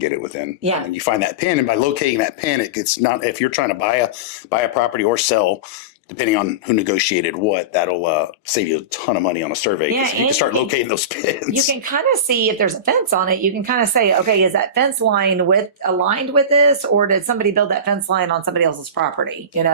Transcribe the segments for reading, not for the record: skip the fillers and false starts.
get it within. Yeah. And you find that pin, and by locating that pin, it gets not, if you're trying to buy a property or sell, depending on who negotiated what, that'll save you a ton of money on a survey. Yeah, You can start locating those pins. You can kind of see if there's a fence on it. You can kind of say, okay, is that fence line aligned with this, or did somebody build that fence line on somebody else's property? And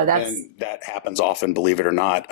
that happens often, believe it or not.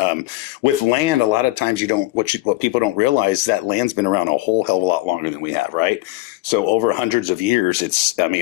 With land, a lot of times what people don't realize, that land's been around a whole hell of a lot longer than we have, right? So over hundreds of years, it's been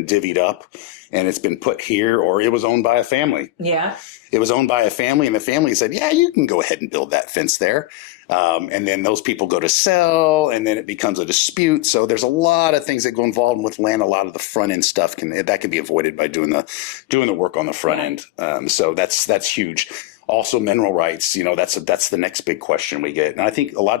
divvied up and it's been put here, or it was owned by a family. Yeah. It was owned by a family, and the family said, yeah, you can go ahead and build that fence there. And then those people go to sell, and then it becomes a dispute. So there's a lot of things that go involved with land. A lot of the front end stuff can be avoided by doing the work on the front end. So that's huge. Also, mineral rights, that's the next big question we get. And I think a lot of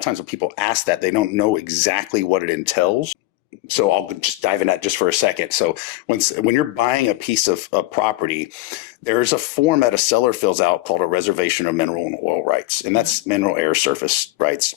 times when people ask that, they don't know exactly what it entails. So I'll just dive in that just for a second. So when you're buying a piece of property, there's a form that a seller fills out called a reservation of mineral and oil rights, and that's mineral air surface rights.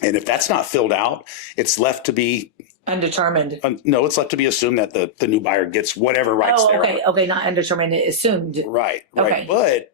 And if that's not filled out, it's left to be undetermined. No, it's left to be assumed that the new buyer gets whatever rights. Okay, not undetermined, assumed. Right. Okay. But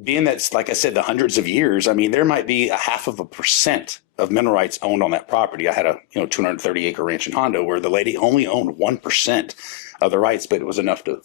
being that's, like I said, the hundreds of years, there might be 0.5% of mineral rights owned on that property. I had a 230 acre ranch in Hondo where the lady only owned 1% of the rights, but it was enough to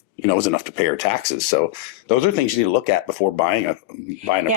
pay her taxes. So those are things you need to look at before buying a property.